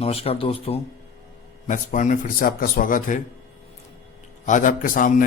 नमस्कार दोस्तों, maths point में फिर से आपका स्वागत है। आज आपके सामने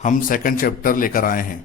हम सेकंड चैप्टर लेकर आए हैं।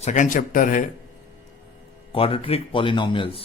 सेकंड चैप्टर है क्वाड्रेटिक पॉलिनोमियल्स।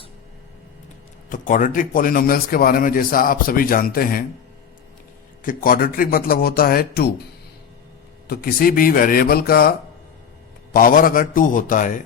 तो क्वाड्रेटिक पॉलिनोमियल्स के बारे में जैसा आप सभी जानते हैं कि क्वाड्रेटिक मतलब होता है 2। तो किसी भी वेरिएबल का पावर अगर 2 होता है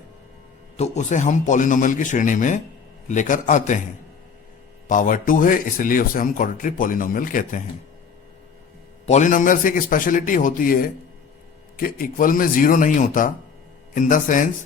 तो उसे हम पॉलिनोमियल की श्रेणी में लेकर आते हैं। पावर 2 है इसलिए उसे हम क्वाड्रेटिक पॉलिनोमियल कहते हैं। पॉलिनोमियल्स की एक स्पेशलिटी होती है कि इक्वल में जीरो नहीं होता, इन द सेंस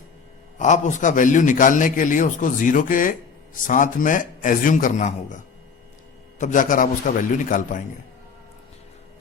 आप उसका वैल्यू निकालने के लिए उसको जीरो के साथ में एज्यूम करना होगा, तब जाकर आप उसका वैल्यू निकाल पाएंगे।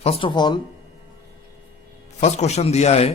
First of all, first question दिया है,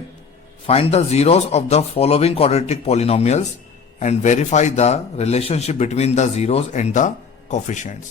find the zeros of the following quadratic polynomials and verify the relationship between the zeros and the coefficients.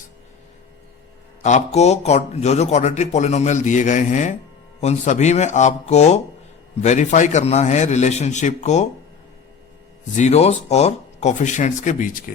आपको जो जो क्वाड्रेटिक पॉलिनोमियल दिए गए हैं उन सभी में आपको वेरीफाई करना है रिलेशनशिप को जीरोस और कोफिशिएंट्स के बीच के।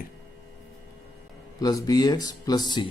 प्लस बी एक्स प्लस सी,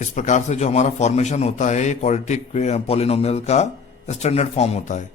इस प्रकार से जो हमारा फॉर्मेशन होता है ये क्वाड्रेटिक पॉलिनोमियल का स्टैंडर्ड फॉर्म होता है।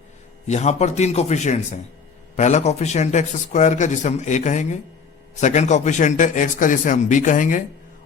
यहां पर 3 कोफिशिएंट्स हैं। पहला कोफिशिएंट है एक्स स्क्वायर का जिसे हम ए कहेंगे, सेकंड कोफिशिएंट है एक्स का जिसे हम बी कहेंगे,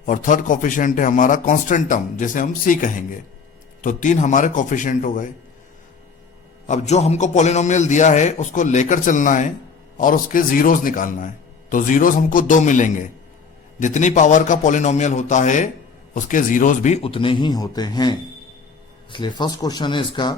और थर्ड कोफिशिएंट है हमारा कांस्टेंट टर्म जिसे हम सी कहेंगे। तो 3 हमारे कोफिशिएंट हो गए। अब जो हमको पॉलिनोमियल दिया है उसको लेकर चलना है और उसके जीरोस निकालना है। तो जीरोस हमको 2 मिलेंगे। जितनी पावर का पॉलिनोमियल होता है उसके जीरोस भी उतने ही होते हैं। इसलिए फर्स्ट क्वेश्चन है इसका,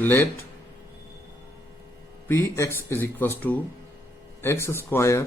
let px is equals to x square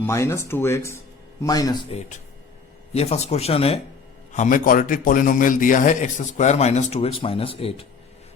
minus 2x minus 8। ये फर्स्ट क्वेश्चन है। हमें क्वाड्रेटिक पॉलिनोमियल दिया है x square minus 2x minus 8।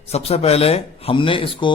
सबसे पहले हमने इसको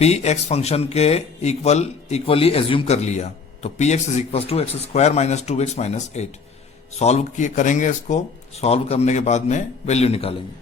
px फंक्शन के इक्वली एज्यूम कर लिया। तो px is equal to x square minus 2x minus 8। Solve करेंगे, इसको सॉल्व करने के बाद में वैल्यू निकालेंगे।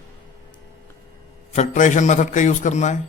फैक्टराइजेशन मेथड का यूज करना है,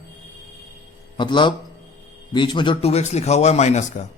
मतलब बीच में जो 2x लिखा हुआ है माइनस का,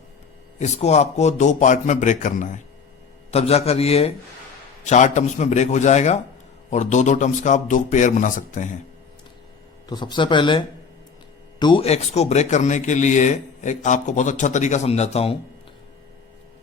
इसको आपको 2 पार्ट में ब्रेक करना है, तब जाकर ये 4 टर्म्स में ब्रेक हो जाएगा और 2 टर्म्स का आप 2 पेयर बना सकते हैं। तो सबसे पहले 2x को ब्रेक करने के लिए एक आपको बहुत अच्छा तरीका समझाता हूं।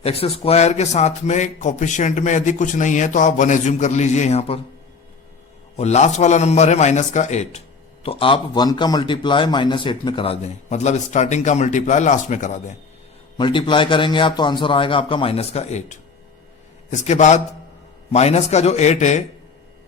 एक्स स्क्वायर के साथ में कोफिशिएंट में यदि कुछ नहीं है तो आप 1 एज्यूम कर लीजिए यहां पर, और लास्ट वाला नंबर है माइनस का 8। तो आप 1 का मल्टीप्लाई माइनस 8 में करा दें, मतलब स्टार्टिंग का मल्टीप्लाई लास्ट में करा दें। मल्टीप्लाई करेंगे आप तो आंसर आएगा आपका माइनस का 8। इसके बाद माइनस का जो 8 है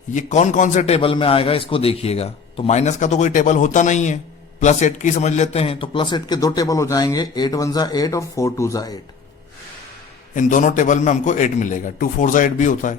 ये कौन कौन से टेबल में आएगा इसको देखिएगा। तो माइनस का तो कोई टेबल होता नहीं है, प्लस 8 की समझ लेते हैं। तो प्लस 8 के 2 टेबल हो जाएंगे, 8 1 जा 8 और 4 2 जा 8। इन दोनों टेबल में हमको 8 मिलेगा। 2 4 जा 8 भी होता है।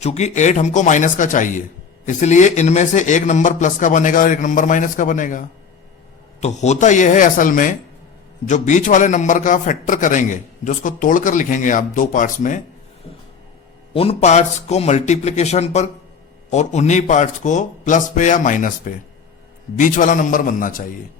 चूंकि 8 हमको माइनस का चाहिए इसलिए इनमें से एक नंबर प्लस का बनेगा और एक नंबर माइनस का बनेगा। तो होता यह है असल में, जो बीच वाले नंबर का फैक्टर करेंगे, जो उसको तोड़कर लिखेंगे आप 2 पार्ट्स में, उन पार्ट्स को मल्टीप्लिकेशन पर और उन्हीं पार्ट्स को प्लस पे या माइनस पे बीच वाला नंबर बनना चाहिए,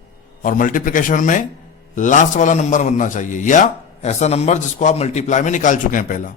और मल्टीप्लिकेशन में लास्ट वाला नंबर बनना चाहिए, या ऐसा नंबर जिसको आप मल्टीप्लाई में निकाल चुके हैं पहला।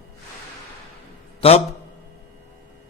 तब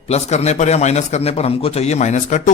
प्लस करने पर या माइनस करने पर हमको चाहिए माइनस का 2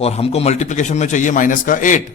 और हमको मल्टीप्लिकेशन में चाहिए माइनस का 8।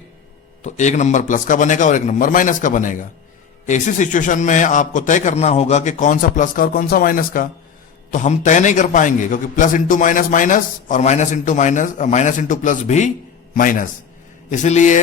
तो एक नंबर प्लस का बनेगा और एक नंबर माइनस का बनेगा। ऐसी सिचुएशन में आपको तय करना होगा कि कौन सा प्लस का और कौन सा माइनस का। तो हम तय नहीं कर पाएंगे क्योंकि प्लस इंटू माइनस माइनस और minus into minus, minus into plus भी माइनस। इसलिए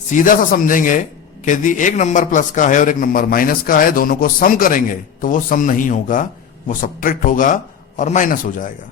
सीधा सा समझेंगे कि यदि एक नंबर प्लस का है और एक नंबर माइनस का है, दोनों को सम करेंगे तो वो सम नहीं होगा, वो सब्ट्रैक्ट होगा और माइनस हो जाएगा।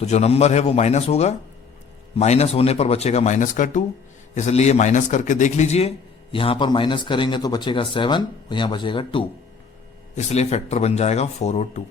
तो जो नंबर है वो माइनस होगा। माइनस होने पर बचेगा माइनस का 2, इसलिए माइनस करके देख लीजिए। यहां पर माइनस करेंगे तो बचेगा 7 और यहां बचेगा 2, इसलिए फैक्टर बन जाएगा 4 और 2।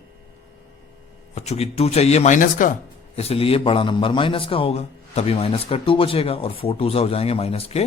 और चूंकि 2 चाहिए माइनस का इसलिए बड़ा नंबर माइनस का होगा, तभी माइनस का 2 बचेगा और 4 2 हो जाएंगे माइनस के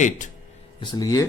8। इसलिए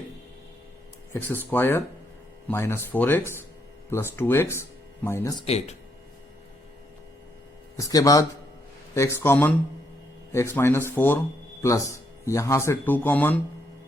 x square minus 4x plus 2x minus 8। इसके बाद x common, x minus 4 plus यहां से 2 कॉमन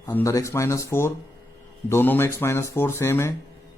अंदर x माइनस 4, दोनों में x माइनस 4 सेम है,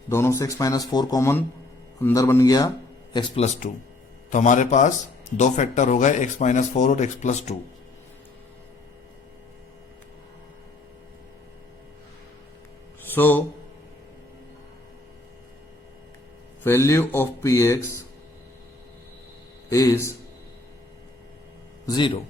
दोनों से x माइनस 4 कॉमन, अंदर बन गया x प्लस 2। तो हमारे पास दो फैक्टर हो गए x माइनस 4 और x plus 2। So value of px is 0।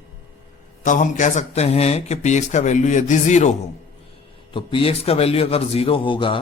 तब हम कह सकते हैं कि px का वैल्यू यदि 0 हो, तो px का वैल्यू अगर 0 होगा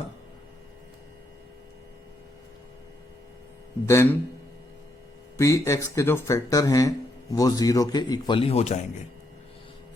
देन px के जो फैक्टर हैं वो 0 के इक्वली हो जाएंगे।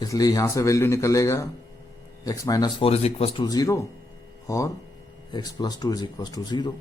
इसलिए यहां से वैल्यू निकलेगा x minus 4 is equal to 0 और x plus 2 is equal to 0।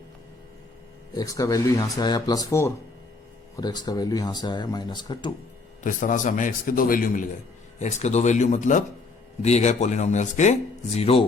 x का वैल्यू यहां से आया प्लस 4 और x का वैल्यू यहां से आया माइनस का 2। तो इस तरह से हमें x के दो वैल्यू मिल गए। x के दो वैल्यू मतलब दिए गए पॉलिनोमियल्स के 0।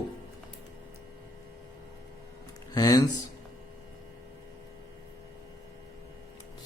हेंस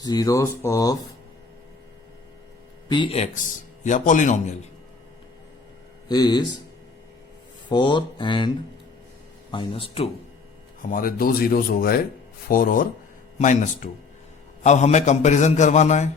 zeros of px या पॉलिनोमियल इज 4 एंड माइनस 2। हमारे दो जीरोस हो गए 4 और माइनस 2। अब हमें कंपैरिजन करवाना है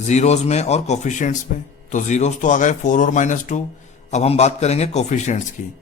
जीरोस में और कोफिशिएंट्स में। तो जीरोस तो आ गए 4 और माइनस 2। अब हम बात करेंगे कोफिशिएंट्स की।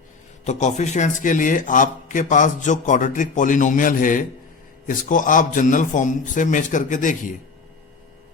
तो कोफिशिएंट्स के लिए आपके पास जो क्वाड्रेटिक पॉलिनोमियल है इसको आप जनरल फॉर्म से मैच करके देखिए।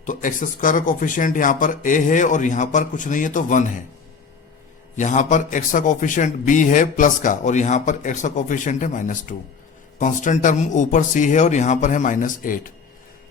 तो एक्स स्क्वायर कोफिशिएंट यहां पर a है और यहां पर कुछ नहीं है तो 1 है। यहां पर x का कोफिशिएंट b है प्लस का और यहां पर x का कोफिशिएंट है माइनस 2। कांस्टेंट टर्म ऊपर c है और यहां पर है माइनस 8।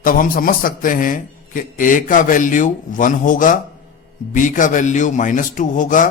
तब हम समझ सकते हैं कि a का वैल्यू 1 होगा, b का वैल्यू माइनस 2 होगा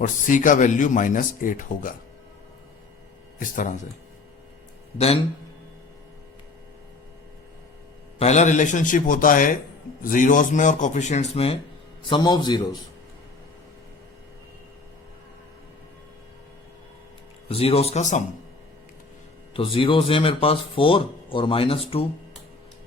और c का वैल्यू माइनस 8 होगा। इस तरह से देन पहला रिलेशनशिप होता है जीरोस में और कोफिशिएंट्स में सम ऑफ जीरोस। जीरोस का सम। तो जीरोस है मेरे पास 4 और माइनस 2,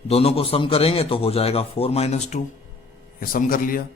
दोनों को सम करेंगे तो हो जाएगा 4 माइनस 2। ये सम कर लिया।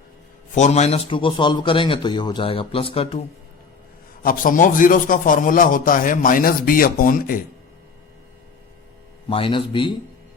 4 माइनस 2 को सॉल्व करेंगे तो ये हो जाएगा प्लस का 2। अब सम ऑफ जीरोस का फॉर्मूला होता है माइनस बी अपॉन ए। माइनस बी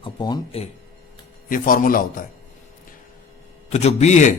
अपॉन ए ये फॉर्मूला होता है। तो जो b है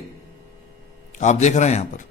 आप देख रहे हैं यहां पर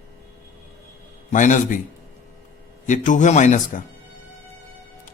माइनस b, ये 2 है माइनस का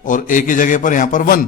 और a की जगह पर यहां पर 1।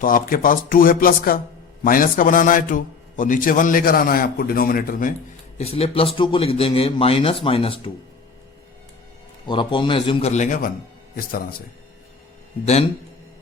तो आपके पास 2 है प्लस का, माइनस का बनाना है 2 और नीचे 1 लेकर आना है आपको डिनोमिनेटर में। इसलिए प्लस 2 को लिख देंगे माइनस माइनस 2 और अपॉन में एज्यूम कर लेंगे 1 इस तरह से। देन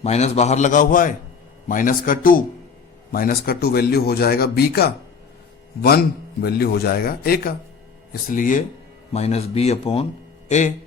माइनस बाहर लगा हुआ है, माइनस का 2, माइनस का 2 वैल्यू हो जाएगा b का, 1 वैल्यू हो जाएगा a का। इसलिए माइनस बी अपॉन ए।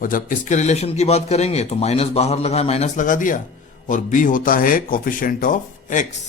और जब इसके रिलेशन की बात करेंगे तो माइनस बाहर लगा, माइनस लगा दिया और b होता है कोफिशिएंट ऑफ x।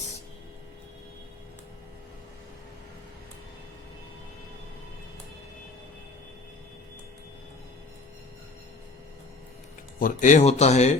और a होता है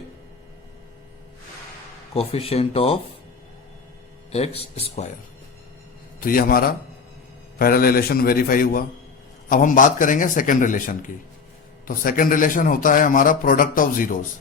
कोफिशिएंट ऑफ एक्स स्क्वायर। तो ये हमारा पहला रिलेशन वेरीफाई हुआ। अब हम बात करेंगे सेकंड रिलेशन की। तो सेकंड रिलेशन होता है हमारा प्रोडक्ट ऑफ जीरोस।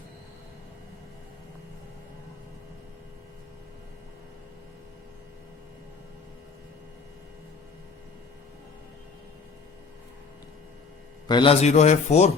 पहला जीरो है 4,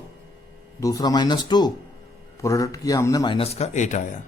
दूसरा माइनस 2, प्रोडक्ट किया हमने माइनस का 8 आया।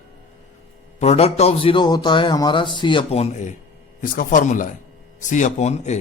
प्रोडक्ट ऑफ जीरो होता है हमारा c अपॉन ए। इसका फॉर्मूला है c अपॉन ए।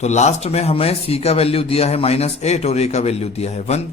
तो लास्ट में हमें c का वैल्यू दिया है माइनस 8 और a का वैल्यू दिया है 1।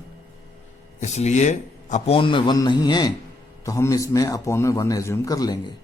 इसलिए अपॉन में 1 नहीं है तो हम इसमें अपॉन में 1 एज्यूम कर लेंगे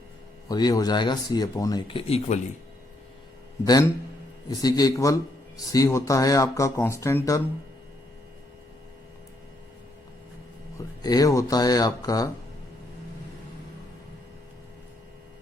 और ये हो जाएगा c अपॉन ए के इक्वली। देन इसी के इक्वल c होता है आपका कांस्टेंट टर्म और a होता है आपका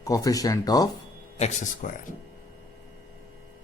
कोफिशिएंट ऑफ एक्स स्क्वायर।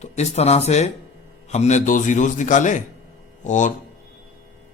तो इस तरह से हमने 2 जीरोस निकाले और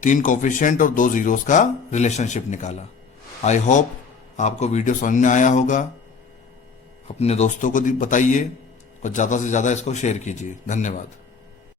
3 कोफिशिएंट और 2 जीरोस का रिलेशनशिप निकाला। आई होप आपको वीडियो समझ में आया होगा। अपने दोस्तों को बताइए और ज्यादा से ज्यादा इसको शेयर कीजिए। धन्यवाद।